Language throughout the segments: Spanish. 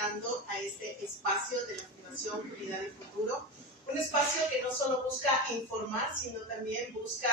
invitando a este espacio de la Fundación Unidad y Futuro. Un espacio que no solo busca informar, sino también busca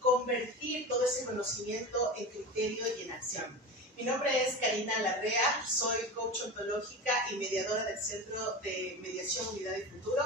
convertir todo ese conocimiento en criterio y en acción. Mi nombre es Karina Larrea, soy coach ontológica y mediadora del Centro de Mediación Unidad y Futuro,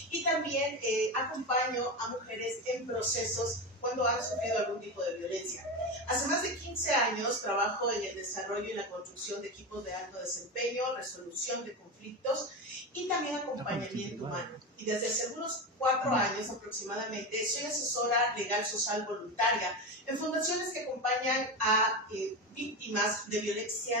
y también acompaño a mujeres en procesos cuando han sufrido algún tipo de violencia. Hace más de 15 años trabajo en el desarrollo y la construcción de equipos de alto desempeño, resolución de conflictos y también acompañamiento humano. Y desde hace unos 4 años aproximadamente soy asesora legal social voluntaria en fundaciones que acompañan a víctimas de violencia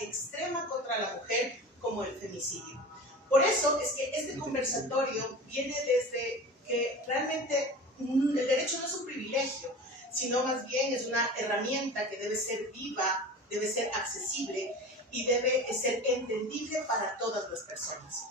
extrema contra la mujer, como el femicidio. Por eso es que este conversatorio viene desde que realmente el derecho no es un privilegio, sino más bien es una herramienta que debe ser viva, debe ser accesible y debe ser entendible para todas las personas.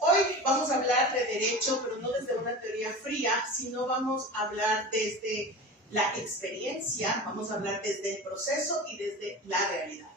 Hoy vamos a hablar de derecho, pero no desde una teoría fría, sino vamos a hablar desde la experiencia, vamos a hablar desde el proceso y desde la realidad.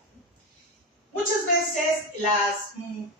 Muchas veces las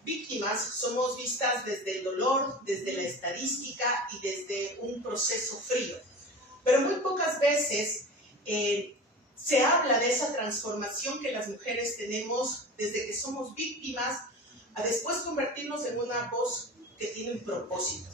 víctimas somos vistas desde el dolor, desde la estadística y desde un proceso frío, pero muy pocas veces se habla de esa transformación que las mujeres tenemos desde que somos víctimas a después convertirnos en una voz que tiene un propósito.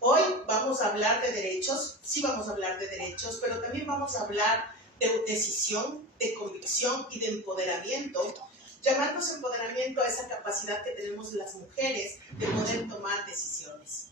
Hoy vamos a hablar de derechos, sí vamos a hablar de derechos, pero también vamos a hablar de decisión, de convicción y de empoderamiento, llamándose empoderamiento a esa capacidad que tenemos las mujeres de poder tomar decisiones.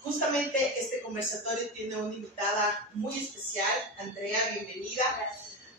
Justamente este conversatorio tiene una invitada muy especial, Andrea, bienvenida.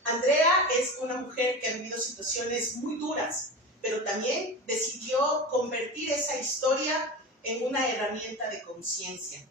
Andrea es una mujer que ha vivido situaciones muy duras, pero también decidió convertir esa historia en una herramienta de conciencia.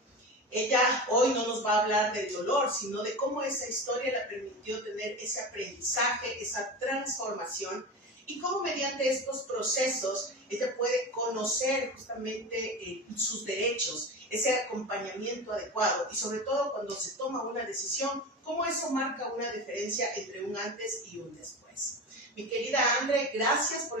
Ella hoy no nos va a hablar del dolor, sino de cómo esa historia le permitió tener ese aprendizaje, esa transformación, y cómo mediante estos procesos ella puede conocer justamente sus derechos, ese acompañamiento adecuado, y sobre todo cuando se toma una decisión, cómo eso marca una diferencia entre un antes y un después. Mi querida Andre, gracias por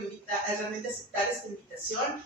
realmente aceptar esta invitación.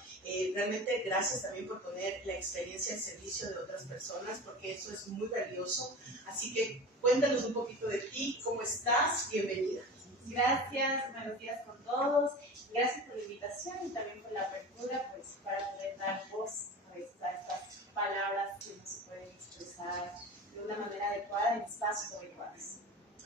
Realmente gracias también por poner la experiencia al servicio de otras personas, porque eso es muy valioso. Así que cuéntanos un poquito de ti, cómo estás, bienvenida. Gracias, buenos días con todos. Gracias por la invitación y también por la apertura, pues, para poder dar voz a estas palabras que no se pueden expresar de una manera adecuada en espacios adecuados.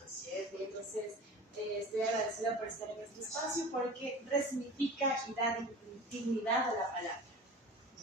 Así es. Entonces, estoy agradecida por estar en este espacio porque resignifica y da dignidad a la palabra.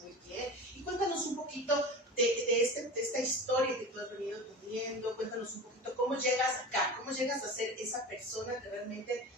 Muy bien. Y cuéntanos un poquito de esta historia que tú has venido teniendo. Cuéntanos un poquito cómo llegas acá, cómo llegas a ser esa persona que realmente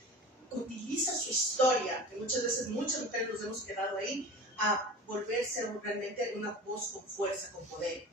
utiliza su historia, que muchas veces muchas mujeres nos hemos quedado ahí, a volverse realmente una voz con fuerza, con poder.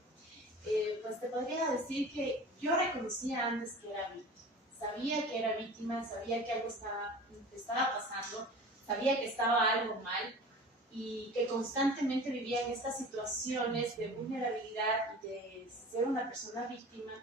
Pues te podría decir que yo reconocía antes que era víctima. Sabía que era víctima, sabía que algo estaba pasando, sabía que estaba algo mal y que constantemente vivía en estas situaciones de vulnerabilidad y de ser una persona víctima,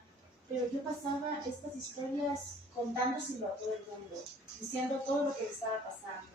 pero yo pasaba estas historias contándoselo a todo el mundo, diciendo todo lo que le estaba pasando.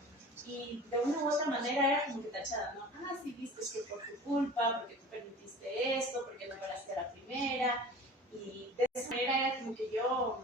Y de una u otra manera era como que tachada, ¿no? Ah, sí, viste, es que por tu culpa, porque tú permitiste esto, porque no paraste a la primera. Y de esa manera era como que yo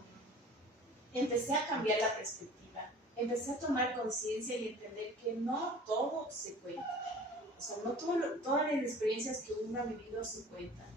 empecé a cambiar la perspectiva, empecé a tomar conciencia y entender que no todo se cuenta. O sea, no todas las experiencias que uno ha vivido se cuentan.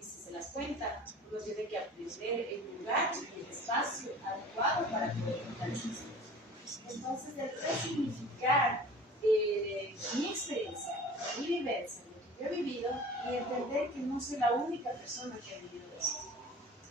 Y si se las cuenta, uno tiene que aprender el lugar y el espacio adecuado para poder contar esas cosas. Entonces, el resignificar mi experiencia, mi vivencia, lo que yo he vivido y entender que no soy la única persona que ha vivido eso.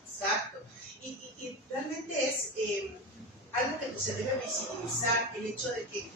Exacto. Y realmente es algo que se debe visibilizar, el hecho de que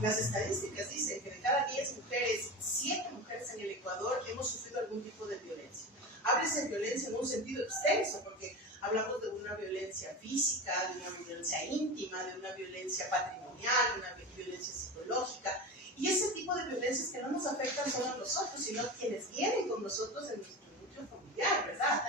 las estadísticas dicen que de cada 10 mujeres, 7 mujeres en el Ecuador hemos sufrido algún tipo de violencia. Háblese de violencia en un sentido extenso, porque hablamos de una violencia física, de una violencia íntima, de una violencia patrimonial, de una violencia psicológica. Y ese tipo de violencias que no nos afectan solo a nosotros, sino a quienes vienen con nosotros en nuestro núcleo familiar, ¿verdad?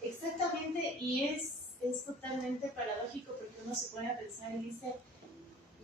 Exactamente, y es totalmente paradójico porque uno se pone a pensar y dice,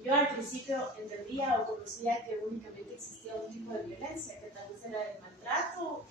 Yo al principio entendía o conocía que únicamente existía un tipo de violencia, que tal vez era el maltrato,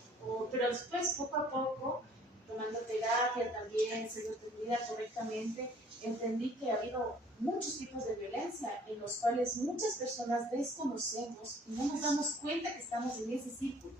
pero después poco a poco, tomando terapia también, siendo atendida correctamente, entendí que ha habido muchos tipos de violencia en los cuales muchas personas desconocemos y no nos damos cuenta que estamos en ese círculo.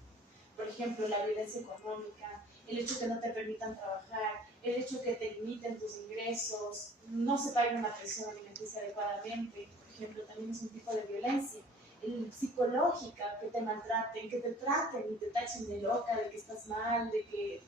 Por ejemplo, la violencia económica, el hecho que no te permitan trabajar, el hecho que te limiten tus ingresos, no se pague una pensión alimenticia adecuadamente, por ejemplo, también es un tipo de violencia. El psicológica, que te maltraten, que te traten y te tachen de loca, de que estás mal, de que...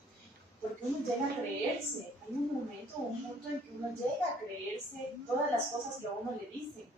Porque uno llega a creerse, hay un momento, un punto en que uno llega a creerse todas las cosas que a uno le dicen.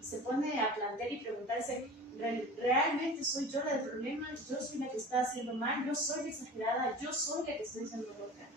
Se pone a plantear y preguntarse, ¿realmente soy yo la del problema? ¿Yo soy la que está haciendo mal? ¿Yo soy la exagerada? ¿Yo soy la que estoy haciendo loca?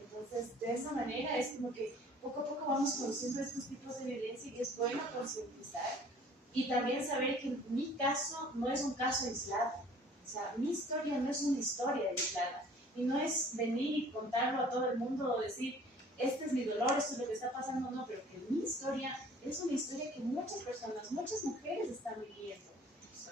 Entonces, de esa manera es como que poco a poco vamos conociendo estos tipos de violencia y es bueno concientizar y también saber que mi caso no es un caso aislado. O sea, mi historia no es una historia aislada y no es venir y contarlo a todo el mundo o decir, este es mi dolor, esto es lo que está pasando, no, pero que mi historia es una historia que muchas personas, muchas mujeres están viviendo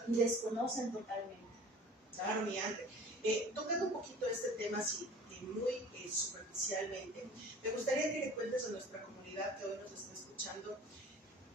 y desconocen totalmente. Claro, mi Andre. Tocando un poquito este tema así, muy superficialmente, me gustaría que le cuentes a nuestra comunidad que hoy nos está escuchando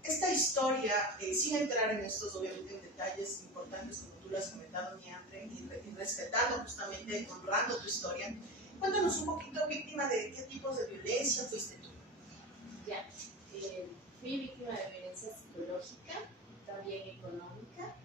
esta historia, sin entrar en estos, obviamente, en detalles importantes como tú lo has comentado, mi Andre, y respetando justamente, honrando tu historia. Cuéntanos un poquito, víctima de qué tipos de violencia fuiste tú. Ya, fui víctima de violencia psicológica, también económica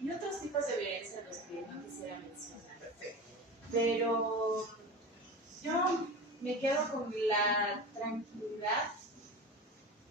y otros tipos de violencia los que no quisiera mencionar. Perfecto. Pero yo me quedo con la tranquilidad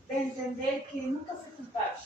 de entender que nunca fui culpable,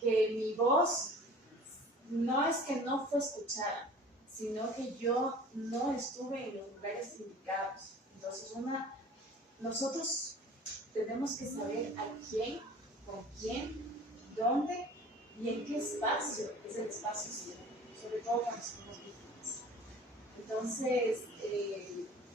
que mi voz no es que no fue escuchada, sino que yo no estuve en los lugares indicados. Entonces, nosotros tenemos que saber a quién, con quién, dónde y en qué espacio es el espacio seguro, sobre todo cuando somos víctimas. Entonces,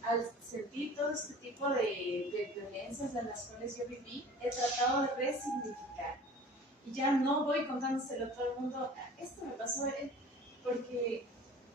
al sentir todo este tipo de violencias en las cuales yo viví, he tratado de resignificar. Y ya no voy contándoselo a todo el mundo, esto me pasó, porque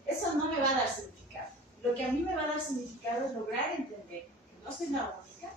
eso no me va a dar significado. Lo que a mí me va a dar significado es lograr entender que no soy la única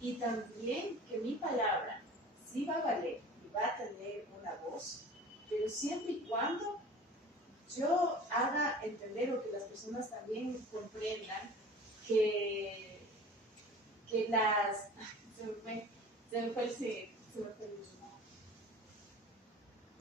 y también que mi palabra sí va a valer y va a tener una voz, pero siempre y cuando yo haga entender o que las personas también comprendan que las... Se me fue el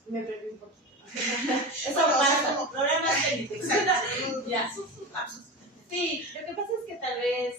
me perdí un poquito. Eso Bueno, pasa, como problemas técnicos. Ya. Sí, lo que pasa es que tal vez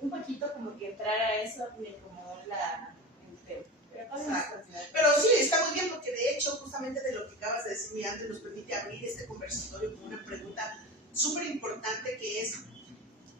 un poquito como que entrar a eso me incomodó la mente. Pero sí, está muy bien porque de hecho, justamente de lo que acabas de decir, mi Andre, nos permite abrir este conversatorio con una pregunta súper importante que es,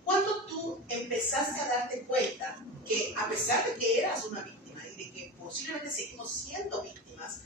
¿cuándo tú empezaste a darte cuenta que a pesar de que eras una víctima y de que posiblemente seguimos siendo víctimas,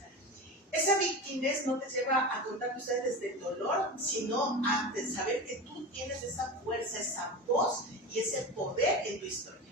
esa victimez no te lleva a contarte ustedes desde el dolor, sino a saber que tú tienes esa fuerza, esa voz y ese poder en tu historia?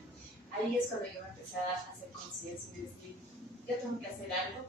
Ahí es cuando yo me empecé a hacer conciencia y decir, yo tengo que hacer algo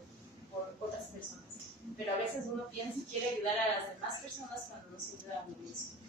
por otras personas. Pero a veces uno piensa y quiere ayudar a las demás personas cuando no se ayuda a uno mismo.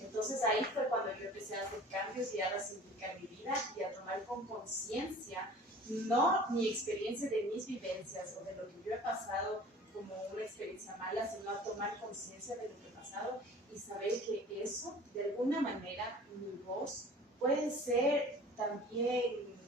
Entonces ahí fue cuando yo empecé a hacer cambios y a resignificar mi vida y a tomar con conciencia, no mi experiencia de mis vivencias o de lo que yo he pasado como una experiencia mala, sino a tomar conciencia de lo que he pasado y saber que eso, de alguna manera, mi voz puede ser también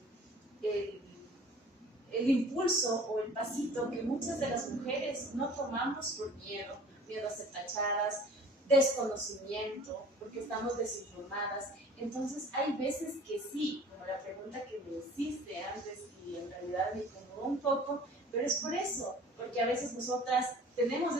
el impulso o el pasito que muchas de las mujeres no tomamos por miedo, miedo a ser tachadas, desconocimiento, porque estamos desinformadas. Entonces hay veces que sí, como la pregunta que me hiciste antes y en realidad me incomodó un poco, pero es por eso, porque a veces nosotras tenemos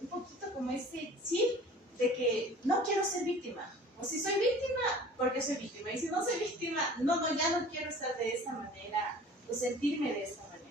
un poquito como ese chip de que no quiero ser víctima, o si soy víctima, porque soy víctima, y si no soy víctima, ya no quiero estar de esa manera, o sentirme de esa manera.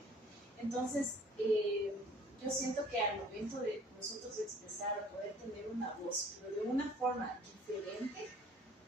Entonces, yo siento que al momento de nosotros expresar o poder tener una voz, pero de una forma diferente,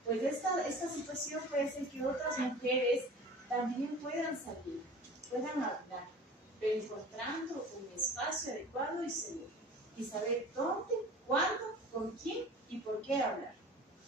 pues esta situación puede ser que otras mujeres también puedan salir, puedan hablar. pero encontrando un espacio adecuado y seguro. Y saber dónde, cuándo, con quién y por qué hablar.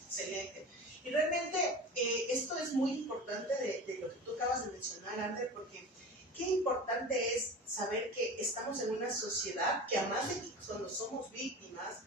Excelente. Y realmente esto es muy importante de lo que tú acabas de mencionar, Ander, porque qué importante es saber que estamos en una sociedad que, además de que cuando somos víctimas,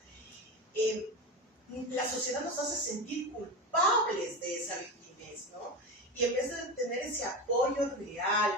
la sociedad nos hace sentir culpables de esa victimez, ¿no? Y en vez de tener ese apoyo real,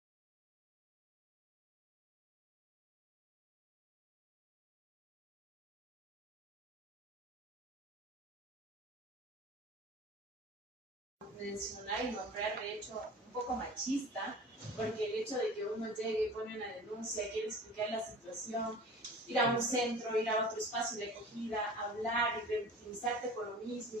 mencionar y nombrar, de hecho, un poco machista, porque el hecho de que uno llegue y pone una denuncia, quiere explicar la situación, ir a un centro, ir a otro espacio de acogida, hablar y revictimizarte por lo mismo,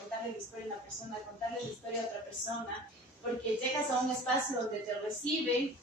contarle la historia a una persona, contarle la historia a otra persona, porque llegas a un espacio donde te reciben,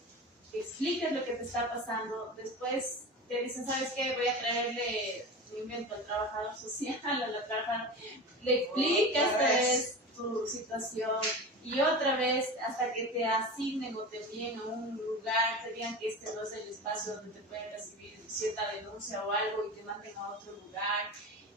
te explican lo que te está pasando, después te dicen, ¿sabes qué? Voy a traerle, me invento, al trabajador social, a la trabajadora, le explicas tu situación y otra vez hasta que te asignen o te envíen a un lugar, te digan que este no es el espacio donde te pueden recibir cierta denuncia o algo y te manden a otro lugar.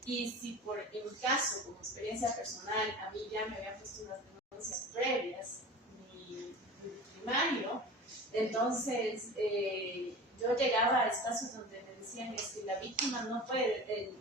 Y si por en mi caso, como experiencia personal, a mí ya me habían puesto unas denuncias previas, mi primario, entonces yo llegaba a espacios donde me decían es que la víctima no puede,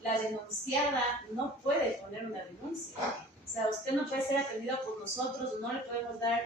la denunciada no puede poner una denuncia. O sea, usted no puede ser atendido por nosotros, no le podemos dar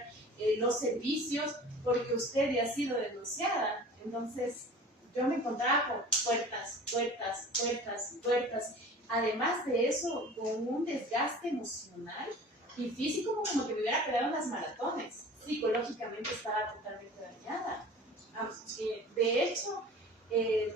los servicios porque usted ya ha sido denunciada. Entonces, yo me encontraba con puertas. Además de eso, con un desgaste emocional y físico como que me hubiera quedado en las maratones. Psicológicamente estaba totalmente dañada. De hecho,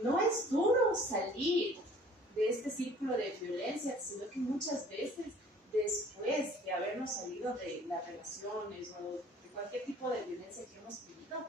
no es duro salir de este círculo de violencia, sino que muchas veces después de habernos salido de las relaciones o de cualquier tipo de violencia que hemos vivido,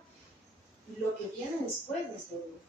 lo que viene después es dolor.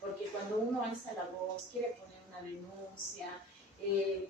Porque cuando uno alza la voz, quiere poner una denuncia,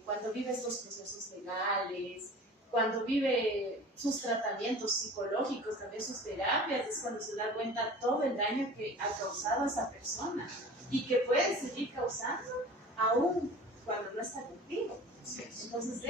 cuando vive estos procesos legales, cuando vive sus tratamientos psicológicos, también sus terapias, es cuando se da cuenta todo el daño que ha causado esa persona y que puede seguir causando aún cuando no está contigo. Entonces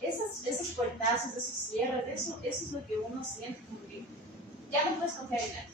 esos puertazos, esos cierres, eso es lo que uno siente como que ya no puedes confiar en nadie,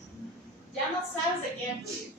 ya no sabes de quién acudir.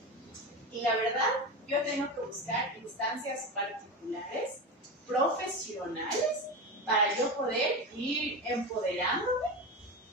Y la verdad, yo tengo que buscar instancias particulares, profesionales, para yo poder ir empoderándome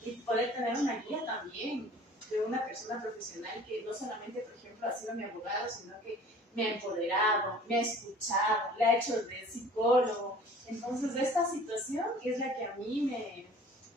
y poder tener una guía también de una persona profesional que no solamente, por ejemplo, ha sido mi abogado, sino que me ha empoderado, me ha escuchado, le ha hecho de psicólogo. Entonces, esta situación es la que a mí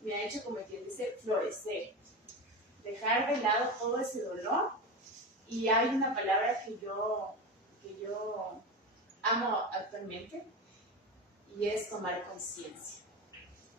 me ha hecho, como quien dice, florecer, dejar de lado todo ese dolor. Y hay una palabra que yo amo actualmente y es tomar conciencia.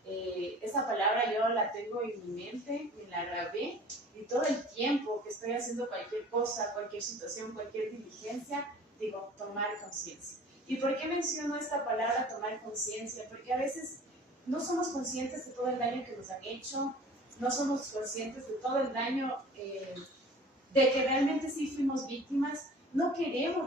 Esa palabra yo la tengo en mi mente, me la grabé y todo el tiempo que estoy haciendo cualquier cosa, cualquier situación, cualquier diligencia, digo, tomar conciencia. ¿Y por qué menciono esta palabra, tomar conciencia? Porque a veces no somos conscientes de todo el daño que nos han hecho, no somos conscientes de todo el daño de que realmente sí fuimos víctimas, no queremos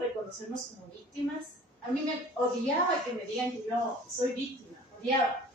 reconocernos como víctimas. A mí me odiaba que me digan que yo soy víctima, odiaba.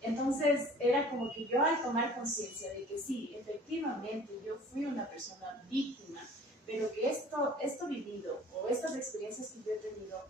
Entonces era como que yo al tomar conciencia de que sí, efectivamente yo fui una persona víctima, pero que esto vivido o estas experiencias que yo he tenido,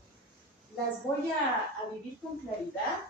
las voy a vivir con claridad,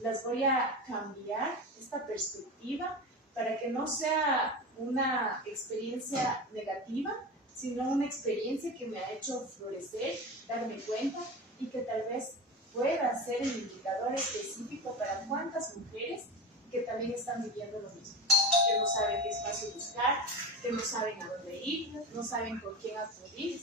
las voy a cambiar esta perspectiva para que no sea una experiencia negativa, sino una experiencia que me ha hecho florecer, darme cuenta y que tal vez pueda ser el indicador específico para cuántas mujeres que también están viviendo lo mismo, que no saben qué espacio buscar, que no saben a dónde ir, no saben con quién acudir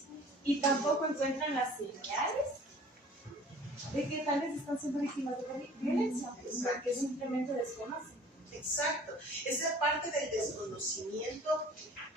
y tampoco encuentran las señales de que tal vez están siendo víctimas de violencia, porque simplemente desconocen. Exacto. Esa parte del desconocimiento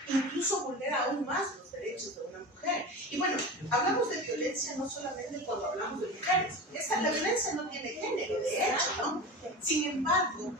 incluso vulnera aún más los derechos de una mujer. Y bueno, hablamos de violencia no solamente cuando hablamos de mujeres. La violencia no tiene género, de hecho, ¿no? Sin embargo,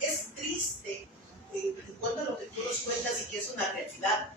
es triste en cuanto a lo que tú nos cuentas y que es una realidad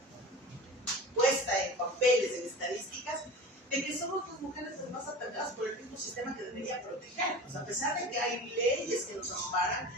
puesta en papeles, en estadísticas, de que somos las mujeres las más atacadas por el mismo sistema que debería protegernos. A pesar de que hay leyes que nos amparan,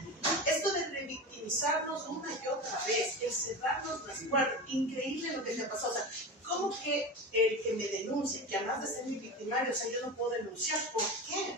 esto de revictimizarnos una y otra vez, el cerrarnos las puertas, increíble lo que te ha pasado. O sea, ¿cómo que el que me denuncia, que además de ser mi victimario, o sea, yo no puedo denunciar? ¿Por qué?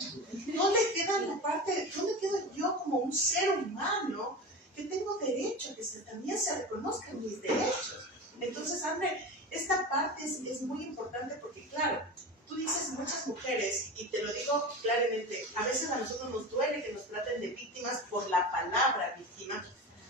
¿Dónde queda la parte, dónde quedo yo como un ser humano que tengo derecho a que también se reconozcan mis derechos? Entonces, André, esta parte es muy importante porque, claro, tú dices muchas mujeres, y te lo digo claramente, a veces a nosotros nos duele que nos traten de víctimas por la palabra víctima,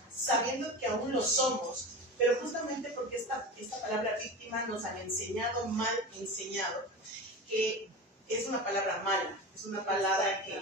sabiendo que aún lo somos, pero justamente porque esta palabra víctima nos han enseñado, mal enseñado, que es una palabra mala, es una palabra que,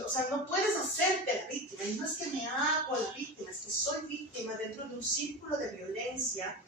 o sea, no puedes hacerte la víctima, y no es que me hago la víctima, es que soy víctima dentro de un círculo de violencia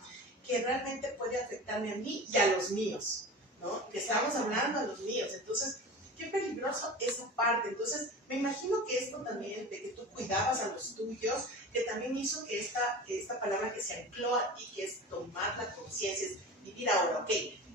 que realmente puede afectarme a mí y a los míos, ¿no? Que estamos hablando a los míos. Entonces, qué peligroso esa parte. Entonces, me imagino que esto también, de que tú cuidabas a los tuyos, que también hizo que esta palabra que se ancló a ti, que es tomar la conciencia, es vivir ahora, ok.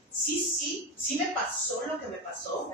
Sí me pasó lo que me pasó,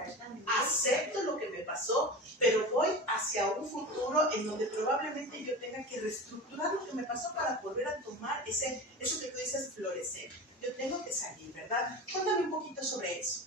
acepto lo que me pasó, pero voy hacia un futuro en donde probablemente yo tenga que reestructurar lo que me pasó para volver a tomar eso que tú dices, florecer. Yo tengo que salir, ¿verdad? Cuéntame un poquito sobre eso.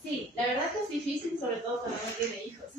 Sí, la verdad que es difícil, sobre todo cuando uno tiene hijos.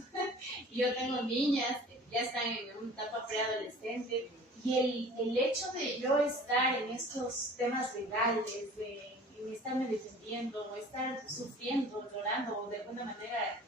Y yo tengo niñas, ya están en una etapa preadolescente, y el hecho de yo estar en estos temas legales, en estarme defendiendo, o estar sufriendo, llorando, o de alguna manera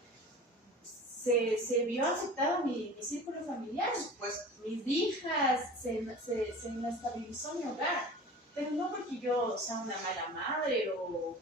se vio afectado mi círculo familiar. Pues, mis hijas, se inestabilizó mi hogar. Pero no porque yo sea una mala madre o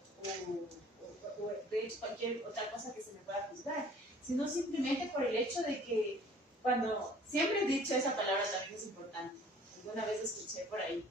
de hecho cualquier otra cosa que se me pueda juzgar, sino simplemente por el hecho de que cuando, siempre he dicho esa palabra también es importante, alguna vez escuché por ahí,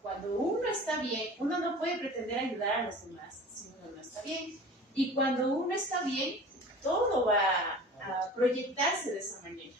cuando uno está bien, uno no puede pretender ayudar a los demás si uno no está bien. Y cuando uno está bien, todo va a proyectarse de esa manera.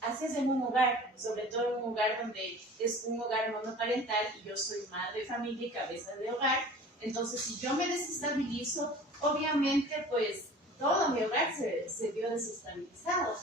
Haces en un hogar, sobre todo en un hogar donde es un hogar monoparental y yo soy madre de familia y cabeza de hogar, entonces si yo me desestabilizo, obviamente pues todo mi hogar se vio desestabilizado.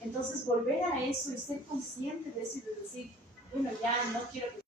Entonces volver a eso y ser consciente de eso y de decir, bueno, ya no quiero que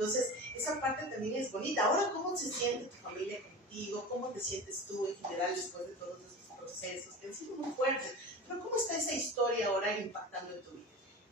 Entonces, esa parte también es bonita. Ahora, ¿cómo se siente tu familia contigo? ¿Cómo te sientes tú en general después de todos estos procesos que han sido muy fuertes? Pero ¿cómo está esa historia ahora impactando en tu vida?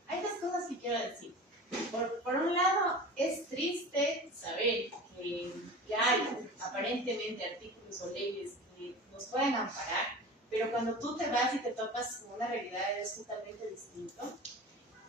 Hay dos cosas que quiero decir. Por un lado, es triste saber que hay aparentemente artículos o leyes que nos pueden amparar, pero cuando tú te vas y te topas con una realidad es totalmente distinto.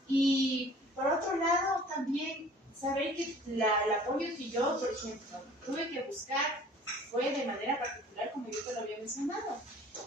Y por otro lado, también saber que el apoyo que yo, por ejemplo, tuve que buscar fue de manera particular, como yo te lo había mencionado.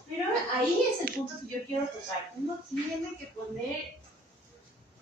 Pero ahí es el punto que yo quiero tocar. Uno tiene que poner,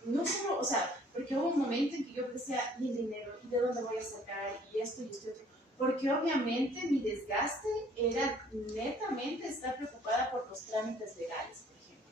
no solo, o sea, porque hubo un momento en que yo decía, ¿y el dinero? ¿Y de dónde voy a sacar? Y esto y esto y otro. Porque obviamente mi desgaste era netamente estar preocupada por los trámites legales, por ejemplo.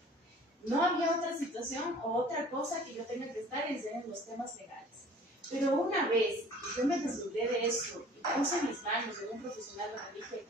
No había otra situación o otra cosa que yo tenga que estar en los temas legales. Pero una vez que yo me desligué de eso y puse mis manos en un profesional donde dije,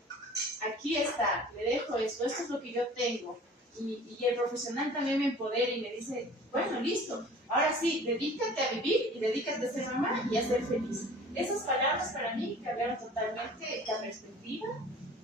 aquí está, le dejo esto es lo que yo tengo. Y el profesional también me empodera y me dice, bueno, listo, ahora sí, dedícate a vivir y dedícate a ser mamá y a ser feliz. Esas palabras para mí cambiaron totalmente la perspectiva,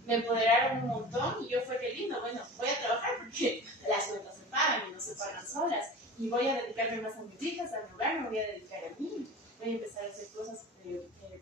me empoderaron un montón y yo fue que lindo, bueno, voy a trabajar porque las cuentas se pagan y no se pagan solas y voy a dedicarme más a mis hijas, a mi hogar, me voy a dedicar a mí, voy a empezar a hacer cosas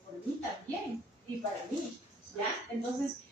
por mí también y para mí, ¿ya? Entonces,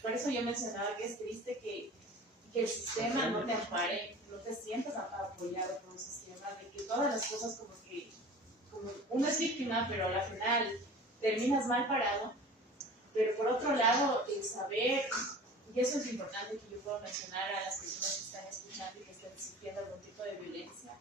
por eso yo mencionaba que es triste que el sistema no te ampare, no te sientas apoyado por un sistema, de que todas las cosas como uno es víctima, pero al final terminas mal parado. Pero por otro lado, el saber, y eso es importante que yo puedo mencionar a las personas que están escuchando y que están sufriendo algún tipo de violencia,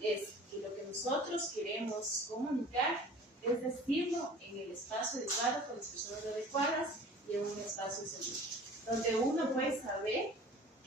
es que lo que nosotros queremos comunicar es decirlo en el espacio adecuado, con las personas adecuadas y en un espacio seguro, donde uno puede saber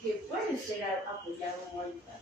que puede ser apoyado o ayudado.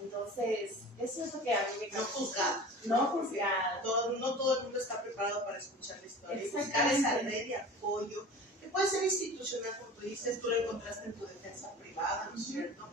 Entonces, eso es lo que a mí me No juzgado. No juzgado. No todo el mundo está preparado para escuchar la historia. Y buscar esa red de apoyo, que puede ser institucional, como tú dices, tú lo encontraste en tu defensa privada, ¿no es cierto?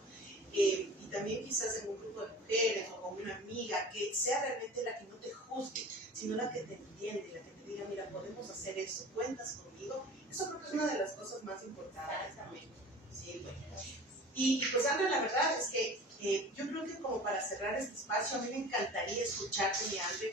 Y también quizás en un grupo de mujeres o con una amiga, que sea realmente la que no te juzgue, sino la que te entiende, la que te diga, mira, podemos hacer eso, cuentas conmigo. Eso creo que es una de las cosas más importantes también. Sí, bueno. Y pues Andrea, la verdad es que yo creo que como para cerrar este espacio, a mí me encantaría escucharte, mi Andrea,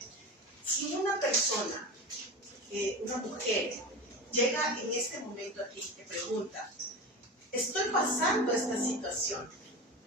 si una persona, una mujer, llega en este momento aquí y te pregunta, estoy pasando esta situación,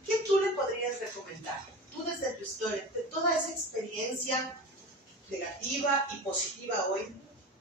¿qué tú le podrías recomendar? Tú desde tu historia, de toda esa experiencia negativa y positiva hoy,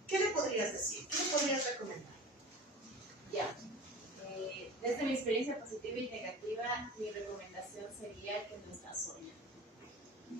¿qué le podrías decir? ¿Qué le podrías recomendar? Ya. Desde mi experiencia positiva y negativa, mi recomendación sería que no está sola.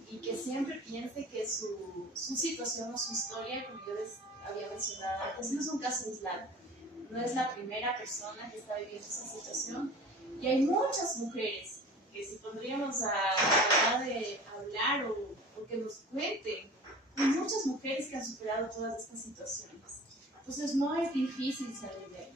Y que siempre piense que su situación o su historia, como yo les había mencionado, pues no es un caso aislado. No es la primera persona que está viviendo esa situación. Y hay muchas mujeres que si pondríamos a tratar de hablar o que nos cuenten, hay muchas mujeres que han superado todas estas situaciones. Entonces no es difícil salir de ahí.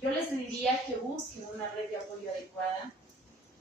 Yo les diría que busquen una red de apoyo adecuada,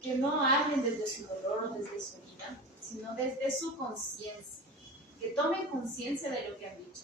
que no hablen desde su dolor o desde su herida, sino desde su conciencia, que tomen conciencia de lo que han dicho,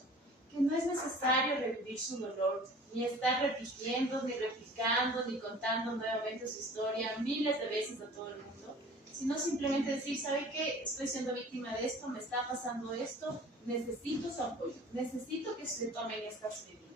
que no es necesario revivir su dolor, ni estar repitiendo, ni replicando, ni contando nuevamente su historia miles de veces a todo el mundo, sino simplemente decir, ¿sabe qué? Estoy siendo víctima de esto, me está pasando esto, necesito su apoyo, necesito que se tomen estas medidas.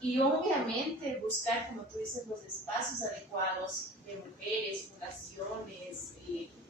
Y obviamente buscar, como tú dices, los espacios adecuados de mujeres, fundaciones,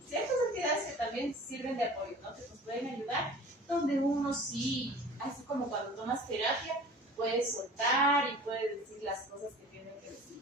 ciertas entidades que también sirven de apoyo, ¿no? Que nos pueden ayudar, donde uno sí, así como cuando tomas terapia, puedes soltar y puedes decir las cosas que tienen que decir.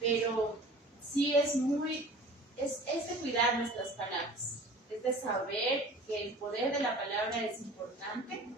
Pero sí es de cuidar nuestras palabras, es de saber que el poder de la palabra es importante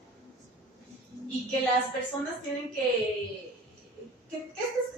y que las personas tienen que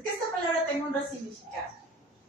esta palabra tenga un significado.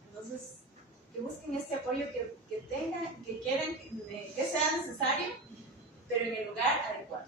Entonces, que busquen este apoyo que tengan, que quieran, que sea necesario, pero en el lugar adecuado.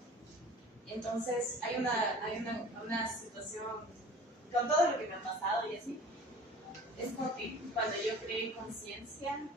Entonces, hay una situación, con todo lo que me ha pasado y así, es como que cuando yo creé conciencia,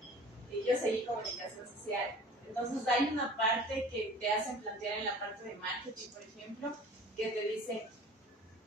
yo seguí comunicación social. Entonces hay una parte que te hacen plantear en la parte de marketing, por ejemplo, que te dicen,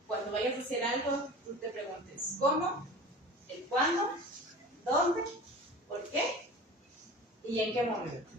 cuando vayas a hacer algo, tú te preguntes cómo, el cuándo, dónde, por qué y en qué momento.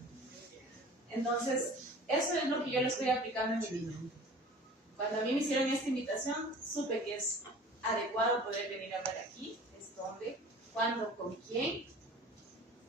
Entonces, eso es lo que yo le estoy aplicando en mi vida. Cuando a mí me hicieron esta invitación, supe que es adecuado poder venir a hablar aquí, es dónde, cuándo, con quién,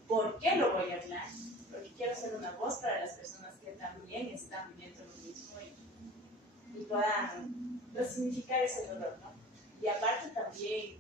por qué lo voy a hablar, porque quiero ser una voz para las personas que también están viviendo lo mismo y puedan significar ese dolor, ¿no? Y aparte también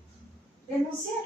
denunciar,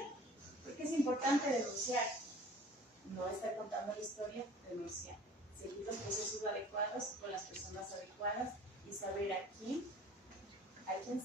porque es importante denunciar, no estar contando la historia, denunciar, seguir los procesos adecuados con las personas adecuadas y saber a quién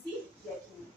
sí y a quién no.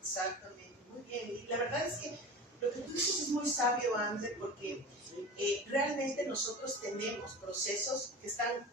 Exactamente, muy bien. Y la verdad es que lo que tú dices es muy sabio, André, porque realmente nosotros tenemos procesos que están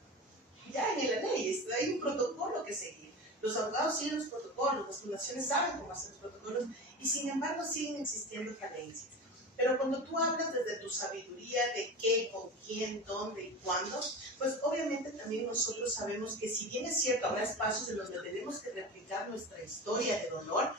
ya en la ley, hay un protocolo que seguir. Los abogados siguen los protocolos, las fundaciones saben cómo hacer los protocolos y sin embargo siguen existiendo carencias. Pero cuando tú hablas desde tu sabiduría de qué, con quién, dónde y cuándo, pues obviamente también nosotros sabemos que si bien es cierto, habrá espacios en donde tenemos que replicar nuestra historia de dolor,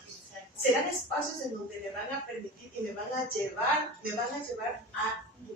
serán espacios en donde me van a permitir y me van a llevar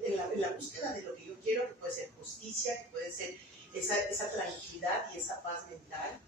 en la búsqueda de lo que yo quiero, que puede ser justicia, que puede ser esa tranquilidad y esa paz mental.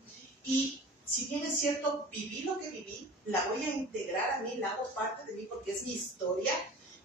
Y si bien es cierto, viví lo que viví, la voy a integrar a mí, la hago parte de mí porque es mi historia,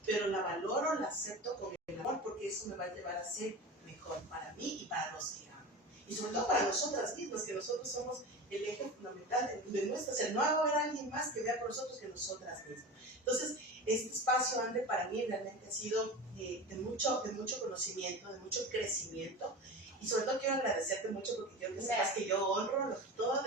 pero la valoro, la acepto con el amor porque eso me va a llevar a ser mejor para mí y para los que amo. Y sobre todo para nosotras mismas, que nosotros somos el eje fundamental de nuestra, o sea, no va a haber alguien más que vea por nosotros que nosotras mismas. Entonces, este espacio, Ande, para mí realmente ha sido de mucho conocimiento, de mucho crecimiento. Y sobre todo quiero agradecerte mucho porque quiero que sepas que yo honro todas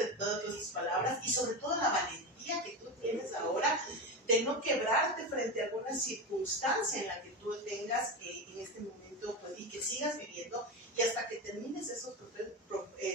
tus palabras y sobre todo la valentía que tú tienes ahora de no quebrarte frente a alguna circunstancia en la que tú tengas en este momento pues, y que sigas viviendo y hasta que termines esos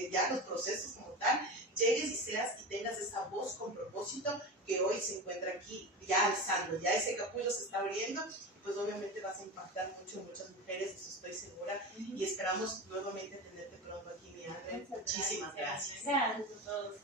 ya los procesos como tal, llegues y tengas esa voz con propósito que hoy se encuentra aquí ya alzando, ya ese capullo se está abriendo, pues obviamente vas a impactar mucho en muchas mujeres, eso estoy segura, y esperamos nuevamente tenerte pronto aquí, mi André. Muchísimas gracias. Gracias a todos.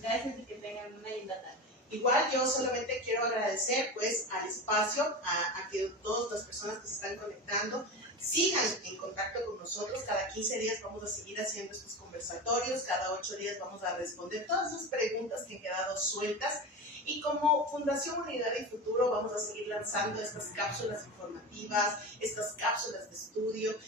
Gracias y que tengan una linda tarde. Igual yo solamente quiero agradecer pues al espacio, a que todas las personas que se están conectando sigan en contacto con nosotros. Cada 15 días vamos a seguir haciendo estos conversatorios, cada 8 días vamos a responder todas esas preguntas que han quedado sueltas. Y como Fundación Unidad y Futuro vamos a seguir lanzando estas cápsulas informativas, estas cápsulas de estudio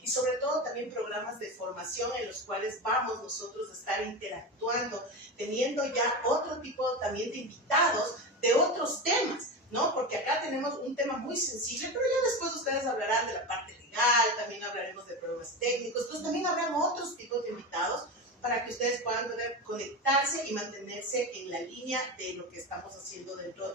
y sobre todo también programas de formación en los cuales vamos nosotros a estar interactuando, teniendo ya otro tipo también de invitados de otros temas, ¿no? Porque acá tenemos un tema muy sensible, pero ya después ustedes hablarán de la parte legal, también hablaremos de problemas técnicos, entonces también habrán otros tipos de invitados para que ustedes puedan poder conectarse y mantenerse en la línea de lo que estamos haciendo dentro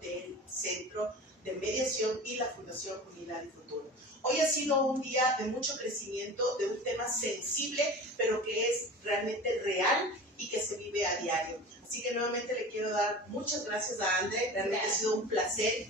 del Centro de Mediación y la Fundación Unidad y Futuro. Hoy ha sido un día de mucho crecimiento, de un tema sensible, pero que es realmente real y que se vive a diario. Así que nuevamente le quiero dar muchas gracias a André, realmente ha sido un placer.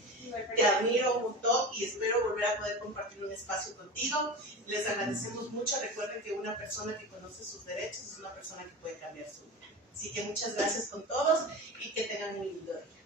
Te admiro un montón y espero volver a poder compartir un espacio contigo. Les agradecemos mucho. Recuerden que una persona que conoce sus derechos es una persona que puede cambiar su vida. Así que muchas gracias con todos y que tengan un lindo día.